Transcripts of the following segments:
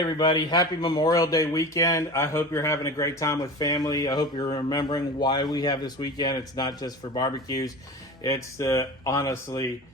Hey everybody, happy Memorial Day weekend. I hope you're having a great time with family. I hope you're remembering why we have this weekend. It's not just for barbecues. It's to honestly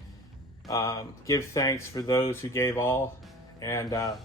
give thanks for those who gave all. And gosh,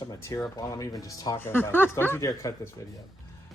I'm gonna tear up while I'm even just talking about this. Don't you dare cut this video.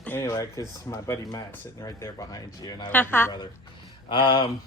Anyway, because my buddy Matt's sitting right there behind you, and I love you, brother.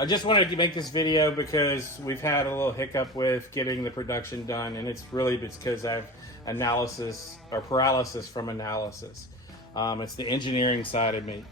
I just wanted to make this video because we've had a little hiccup with getting the production done, and it's really because I have paralysis from analysis. It's the engineering side of me.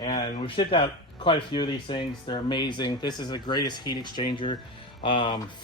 And we've shipped out quite a few of these things. They're amazing. This is the greatest heat exchanger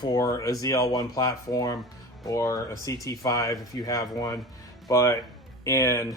for a ZL1 platform or a CT5 if you have one. But in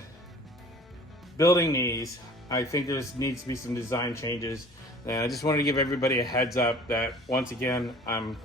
building these, I think there needs to be some design changes. And I just wanted to give everybody a heads up that once again, I'm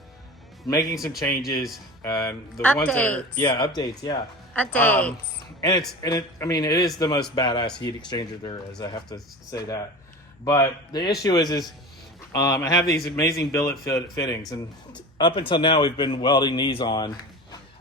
making some changes. And the updates. Ones that are, updates. And it is the most badass heat exchanger there is. I have to say that. But the issue is I have these amazing billet fittings, and up until now we've been welding these on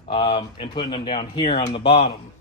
and putting them down here on the bottom.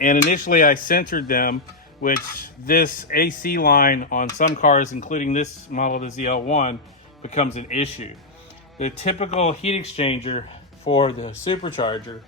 And initially I centered them, which this AC line on some cars, including this model, the ZL1, becomes an issue. The typical heat exchanger for the supercharger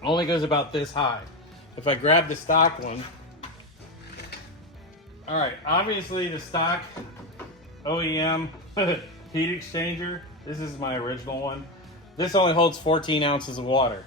only goes about this high. If I grab the stock one, all right, obviously the stock OEM heat exchanger, this is my original one. This only holds 14 ounces of water.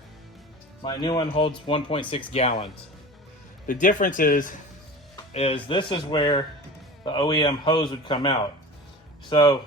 My new one holds 1.6 gallons. The difference is this is where the OEM hose would come out. So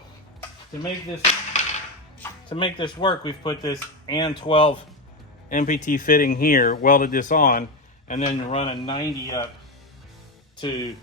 to make this work, we've put this AN 12 MPT fitting here, welded this on, and then run a 90 up to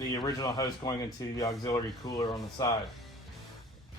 the original hose going into the auxiliary cooler on the side.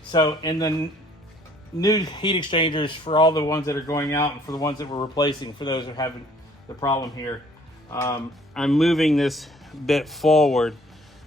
So in the new heat exchangers, for all the ones that are going out and for the ones that we're replacing, for those who are having the problem here, I'm moving this bit forward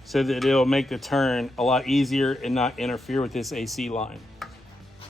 so that it'll make the turn a lot easier and not interfere with this AC line.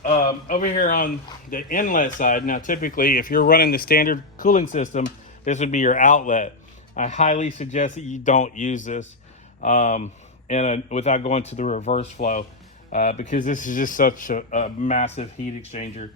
Over here on the inlet side, now typically if you're running the standard cooling system, this would be your outlet. I highly suggest that you don't use this without going to the reverse flow because this is just such a massive heat exchanger.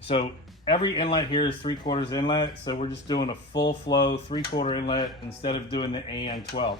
So every inlet here is 3/4 inlet, so we're just doing a full flow 3/4 inlet instead of doing the AN 12.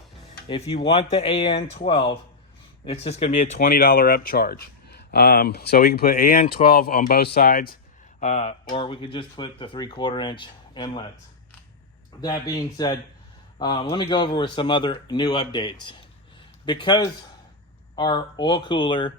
If you want the AN 12, it's just going to be a $20 upcharge. So we can put AN 12 on both sides, or we could just put the 3/4 inch inlets. That being said, let me go over with some other new updates. Because our oil cooler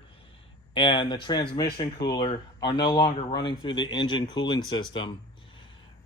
and the transmission cooler are no longer running through the engine cooling system,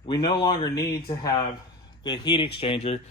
we no longer need to have the heat exchanger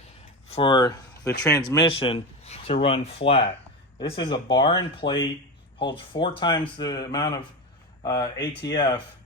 for the transmission to run flat. This is a bar and plate, holds 4 times the amount of ATF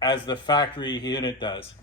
as the factory unit does.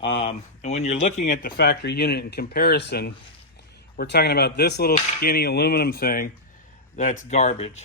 And when you're looking at the factory unit in comparison, we're talking about this little skinny aluminum thing that's garbage.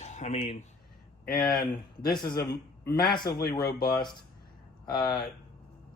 And this is a massively robust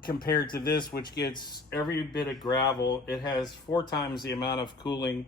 compared to this, which gets every bit of gravel. It has 4 times the amount of cooling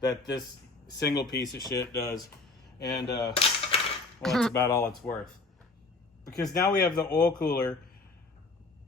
that this single piece of shit does. And well, that's about all it's worth. Because now we have the oil cooler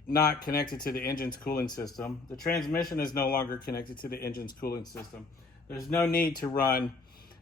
not connected to the engine's cooling system. The transmission is no longer connected to the engine's cooling system. There's no need to run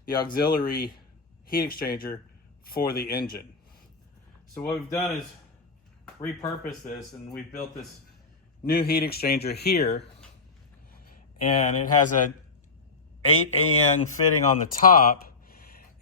the auxiliary heat exchanger for the engine. So what we've done is repurpose this, and we've built this new heat exchanger here, and it has a 8 AN fitting on the top.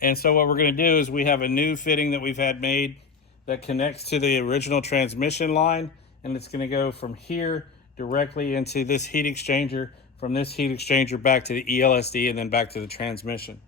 And so what we're going to do is we have a new fitting that we've had made that connects to the original transmission line, and it's going to go from here directly into this heat exchanger, from this heat exchanger back to the ELSD, and then back to the transmission.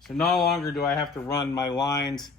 So no longer do I have to run my lines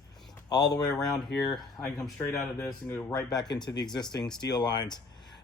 all the way around here. I can come straight out of this and go right back into the existing steel lines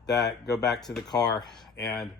that go back to the car. And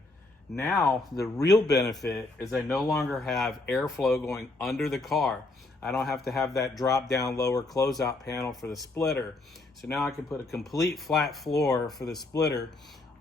now the real benefit is I no longer have airflow going under the car. I don't have to have that drop down lower closeout panel for the splitter. So now I can put a complete flat floor for the splitter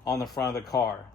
on the front of the car.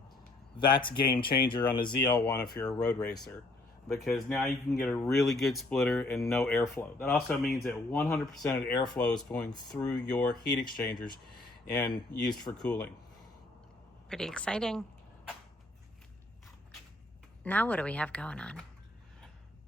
That's a game changer on a ZL1 if you're a road racer, because now you can get a really good splitter and no airflow. That also means that 100% of the airflow is going through your heat exchangers and used for cooling. Pretty exciting. Now what do we have going on?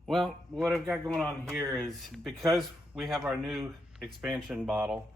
Well, what I've got going on here is, because we have our new expansion bottle,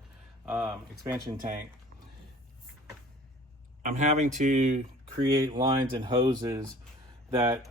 expansion tank, I'm having to create lines and hoses that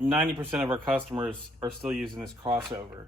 90% of our customers are still using this crossover.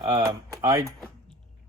I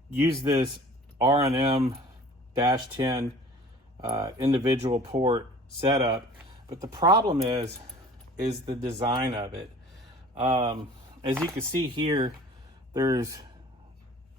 use this R&M-10 individual port setup, but the problem is the design of it. As you can see here, there's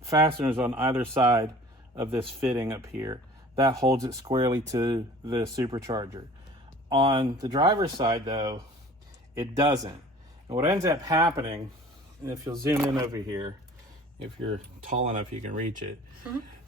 fasteners on either side of this fitting up here that holds it squarely to the supercharger. On the driver's side though, it doesn't. And what ends up happening, and if you'll zoom in over here, if you're tall enough you can reach it,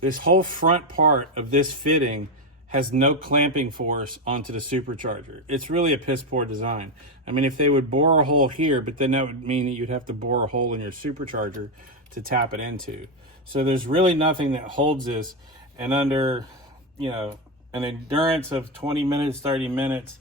this whole front part of this fitting has no clamping force onto the supercharger. It's really a piss poor design. I mean, if they would bore a hole here, but then that would mean that you'd have to bore a hole in your supercharger to tap it into. So there's really nothing that holds this, and under, you know, an endurance of 20 minutes, 30 minutes,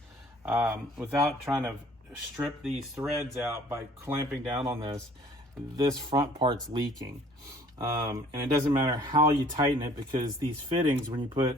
without trying to strip these threads out by clamping down on this front part's leaking. And it doesn't matter how you tighten it, because these fittings, when you put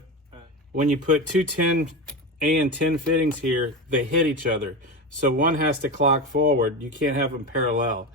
two 10A and 10 fittings here, they hit each other. So one has to clock forward. You can't have them parallel.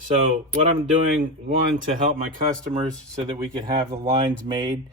So what I'm doing, one, to help my customers so that we can have the lines made,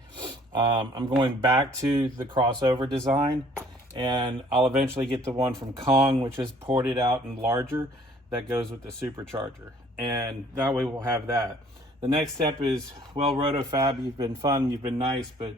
I'm going back to the crossover design, and I'll eventually get the one from Kong, which is ported out and larger, that goes with the supercharger. And that way we'll have that. The next step is, well, RotoFab, you've been fun, you've been nice, but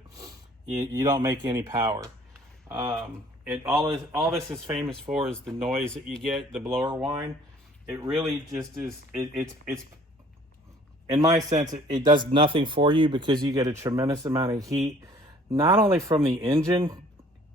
you don't make any power. All this is famous for is the noise that you get, the blower whine. It really just is, it's in my sense, it does nothing for you, because you get a tremendous amount of heat, not only from the engine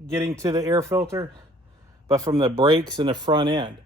getting to the air filter, but from the brakes and the front end.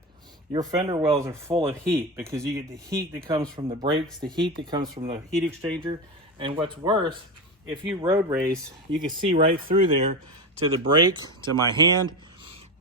Your fender wells are full of heat, because you get the heat that comes from the brakes, the heat that comes from the heat exchanger, and what's worse, if you road race, you can see right through there to the brake, to my hand,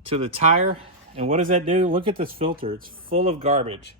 to the tire. And what does that do? Look at this filter. It's full of garbage.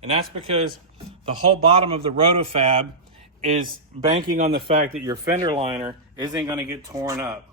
And that's because the whole bottom of the RotoFab is banking on the fact that your fender liner isn't going to get torn up.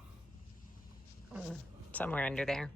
Somewhere under there.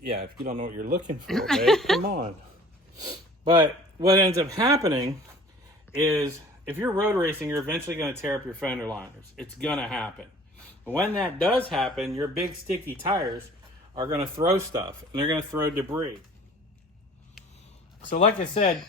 Yeah, if you don't know what you're looking for, babe, come on. But what ends up happening is, if you're road racing, you're eventually going to tear up your fender liners. It's going to happen. But when that does happen, your big sticky tires are going to throw stuff, and they're going to throw debris. So like I said,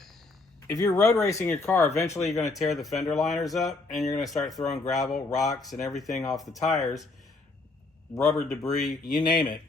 if you're road racing your car, eventually you're going to tear the fender liners up, and you're going to start throwing gravel, rocks, and everything off the tires, rubber debris, you name it.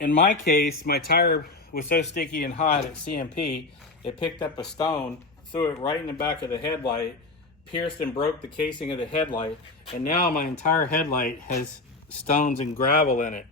In my case, my tire was so sticky and hot at CMP, it picked up a stone, threw it right in the back of the headlight, pierced and broke the casing of the headlight, and now my entire headlight has stones and gravel in it.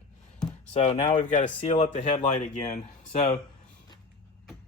So now we've got to seal up the headlight again. So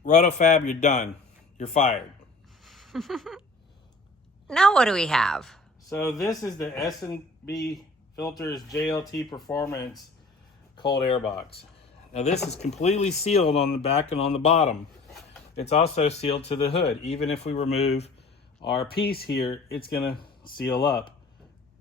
RotoFab, you're done. You're fired. Now what do we have? So this is the S&B Filters JLT Performance cold air box. Now this is completely sealed on the back and on the bottom. It's also sealed to the hood. Even if we remove our piece here, it's gonna seal up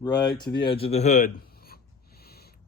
right to the edge of the hood.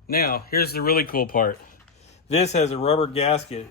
Now, here's the really cool part. This has a rubber gasket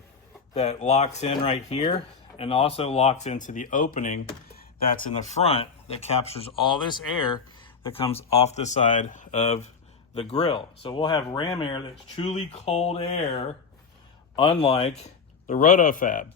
that locks in right here, and also locks into the opening that's in the front that captures all this air that comes off the side of the grill. So we'll have ram air that's truly cold air, unlike the RotoFab.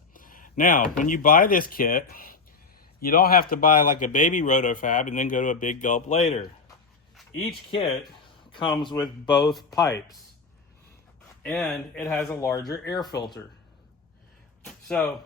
Now, when you buy this kit, you don't have to buy like a baby RotoFab and then go to a big gulp later. Each kit comes with both pipes, and it has a larger air filter. So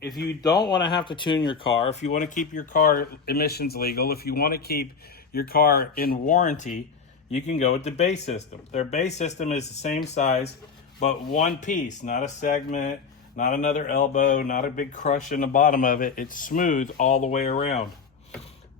if you don't want to have to tune your car, if you want to keep your car emissions legal, if you want to keep your car in warranty, you can go with the base system. Their base system is the same size, but one piece, not a segment, not another elbow, not a big crush in the bottom of it. It's smooth all the way around.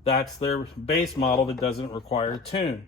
That's their base model that doesn't require a tune.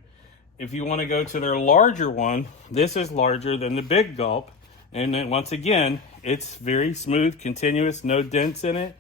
If you want to go to their larger one, this is larger than the Big Gulp. And then once again, it's very smooth, continuous, no dents in it.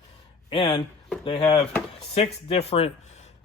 And they have 6 different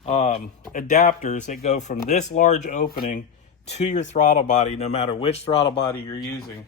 adapters that go from this large opening to your throttle body, no matter which throttle body you're using.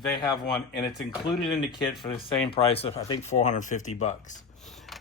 They have one, and it's included in the kit for the same price of, I think, $450.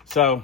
So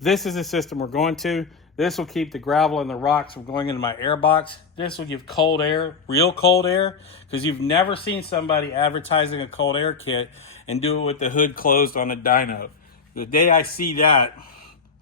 this is the system we're going to. This will keep the gravel and the rocks from going into my air box. This will give cold air, real cold air, because you've never seen somebody advertising a cold air kit and do it with the hood closed on a dyno. The day I see that,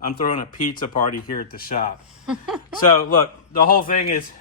I'm throwing a pizza party here at the shop. So look, the whole thing is,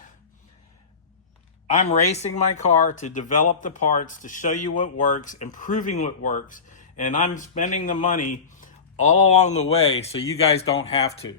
I'm racing my car to develop the parts, to show you what works, improving what works, and I'm spending the money all along the way so you guys don't have to.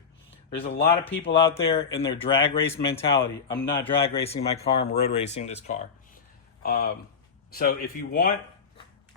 There's a lot of people out there in their drag race mentality. I'm not drag racing my car, I'm road racing this car. So if you want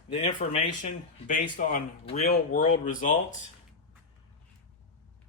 the information based on real world results,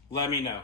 let me know.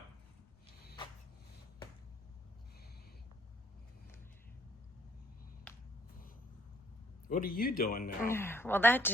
What are you doing now? Well, that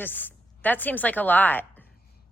seems like a lot.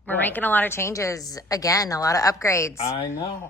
We're making a lot of changes. Again, a lot of upgrades. I know.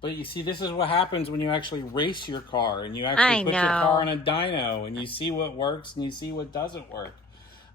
But you see, this is what happens when you actually race your car and you actually put your car on a dyno and you see what works and you see what doesn't work.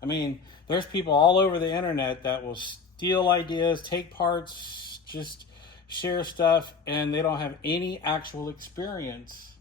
I mean, there's people all over the internet that will steal ideas, take parts, just share stuff, and they don't have any actual experience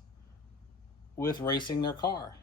with racing their car.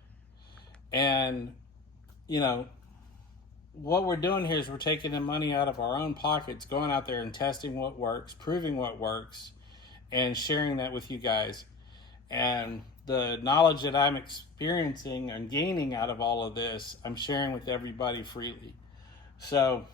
And, you know, what we're doing here is we're taking the money out of our own pockets, going out there and testing what works, proving what works, and sharing that with you guys. And the knowledge that I'm experiencing and gaining out of all of this, I'm sharing with everybody freely. So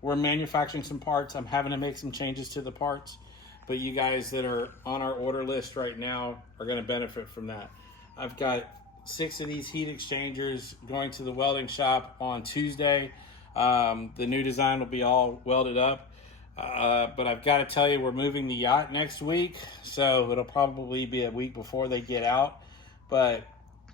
we're manufacturing some parts. I'm having to make some changes to the parts, but you guys that are on our order list right now are going to benefit from that. I've got 6 of these heat exchangers going to the welding shop on Tuesday. The new design will be all welded up. But I've got to tell you, we're moving the yacht next week, so it'll probably be a week before they get out. But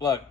look,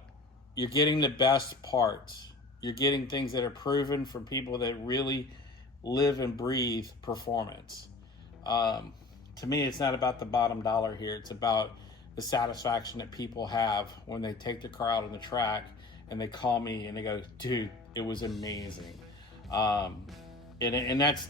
you're getting the best parts. You're getting things that are proven from people that really live and breathe performance. To me, it's not about the bottom dollar here. It's about the satisfaction that people have when they take their car out on the track and they call me and they go, dude, it was amazing. And that's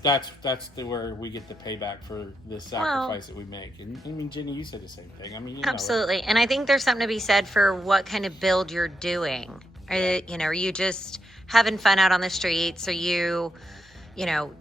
where we get the payback for the sacrifice that we make. And I mean, Jenny, you said the same thing. I mean, absolutely. And I think there's something to be said for what kind of build you're doing. Are you just having fun out on the streets? Are you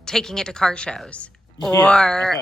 taking it to car shows? Or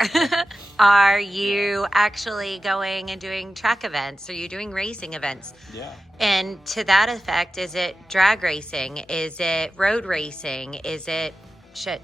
are you actually going and doing track events? Are you doing racing events? Yeah. And to that effect, is it drag racing? Is it road racing? Is it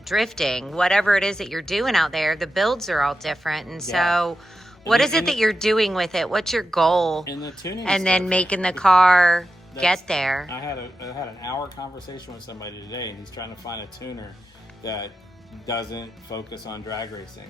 drifting? Whatever it is that you're doing out there, the builds are all different. And so what is it that you're doing with it? What's your goal? In the tuning and stuff, then making the car get there. I had an hour conversation with somebody today, and he's trying to find a tuner that doesn't focus on drag racing.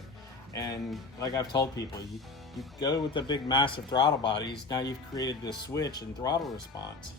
And like I've told people, you go with the big massive throttle bodies, now you've created this switch in throttle response,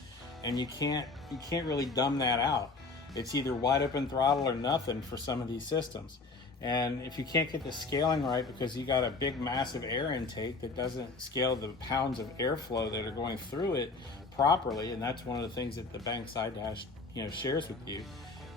and you can't really dumb that out. It's either wide open throttle or nothing for some of these systems. And if you can't get the scaling right because you got a big massive air intake that doesn't scale the pounds of airflow that are going through it properly, and that's one of the things that the bank side dash shares with you,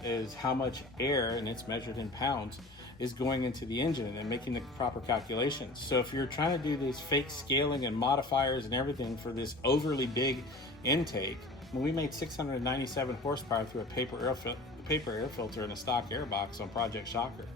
is how much air, and it's measured in pounds, is going into the engine and making the proper calculations. So if you're trying to do this fake scaling and modifiers and everything for this overly big intake, when we made 697 horsepower through a paper air filter in a stock air box on Project Shocker.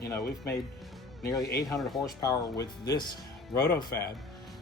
We've made nearly 800 horsepower with this RotoFab,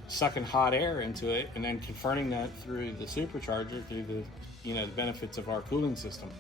sucking hot air into it and then converting that through the supercharger through the benefits of our cooling system.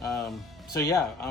I'm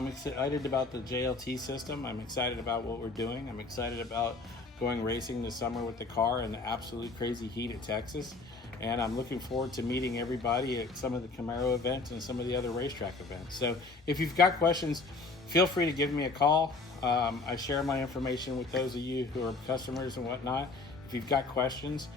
excited about the JLT system. I'm excited about what we're doing. I'm excited about going racing this summer with the car in the absolutely crazy heat of Texas. And I'm looking forward to meeting everybody at some of the Camaro events and some of the other racetrack events. So if you've got questions, feel free to give me a call. I share my information with those of you who are customers and whatnot. If you've got questions,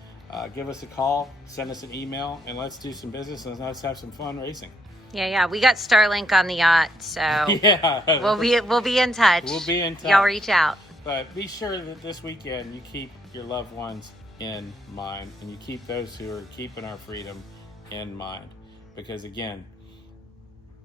give us a call, send us an email, and let's do some business and let's have some fun racing. Yeah. We got Starlink on the yacht, so Yeah, we'll be in touch. We'll be in touch. Y'all reach out. But be sure that this weekend you keep your loved ones in mind, and you keep those who are keeping our freedom in mind, because again,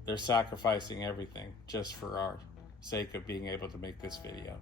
they're sacrificing everything just for our sake of being able to make this video.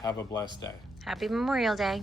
Have a blessed day. Happy Memorial Day.